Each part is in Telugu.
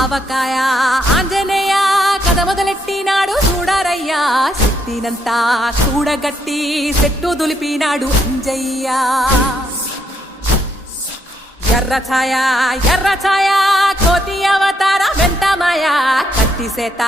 ఆవకాయ ఆంజనేయ కథ మొదలెట్టినాడు చూడారయ్యా శక్తినంతా కూడగట్టి చెట్టు దులిపినాడు అంజయ్య ఎర్ర ఛాయ కోతి అవతార వెంటమాయ కత్తి సేత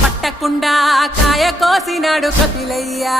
పట్టకుండా కాయ కోసినాడు కపిలయ్యా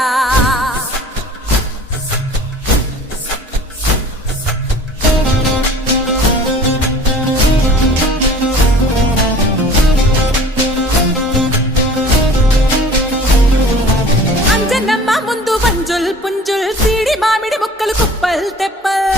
అంజనమ్మ ముందు వంజుల్ పుంజుల్ సీడి మామిడి ముక్కలు కుప్పల్ తెప్పల్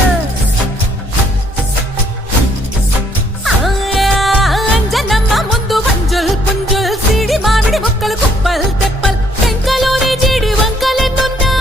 అంజనమ్మ ముందు వంజుల్ పుంజుల్ సీడి మామిడి ముక్కలు కుప్పల్ తెప్పల్ టెంకలోని జీడి వంకలెన్నున్నా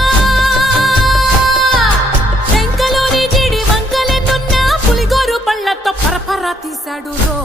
పులిగోరు పళ్ళతో పరపర తీశాడు రో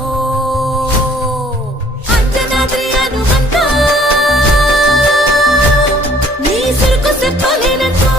అంజనాద్రి హనుమంత నీ సురుకు చెప్పలేనంతో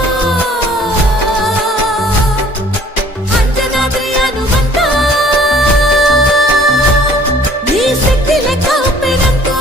అంజనాద్రి హనుమంత నీ శక్తి లెక్క ఉప్పెనంతో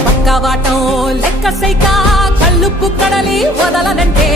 పక్కవాటం లెక్క సైక కళ్ళుప్పు కడలి వదలనంటే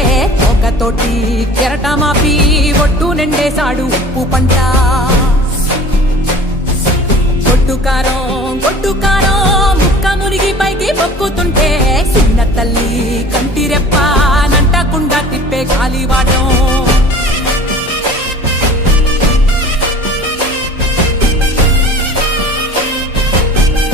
ఒకతోటి కెరటమాపి ఒట్టు నిండేశాడు ఉప్పు పంట గొడ్డుకారం ముక్క మురిగి పైకి మొక్కుతుంటే చిన్న తల్లి కంటి రెప్ప నంటకుండా తిప్పే గాలివాటం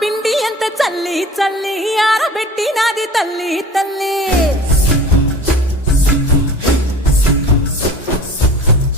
పిండి ఎంత చల్లి చల్లి ఆరబెట్టి నాది తల్లి తల్లి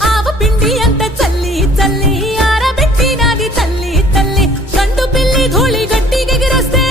ఆవ పిండి ఎంత చల్లి చల్లి ఆరబెట్టి నాది తల్లి తల్లి గండు పిల్లి ధూళి గట్టి గిగిరస్తే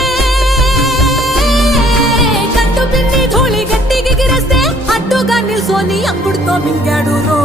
అడ్డుగా నిల్సోని అంగుడుతో మింగాడు రో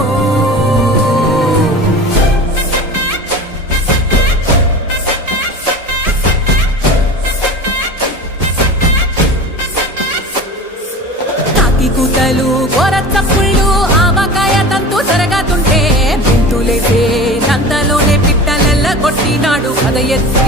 కూతలు గోర చప్పుళ్ళు ఆవకాయ తంతు జరగతుంటే మెంతులేసే నందలోనే పిట్టలెల్ల కొట్టినాడు కథ ఎత్తి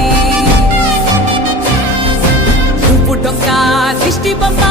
ఉప్పు డొక్క దిష్టి బొమ్మ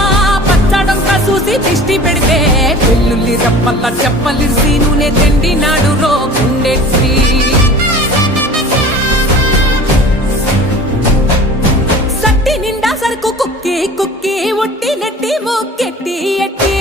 పచ్చడొక్క చూసి దిష్టి పెడితే వెల్లుల్లి రప్పల్ల చెప్పలిసి నూనె తెండినాడు రో గుండెత్తి సట్టి నిండా సరుకు కుక్కి ఒట్టి నెట్టి మొక్కెట్టి ఎట్టి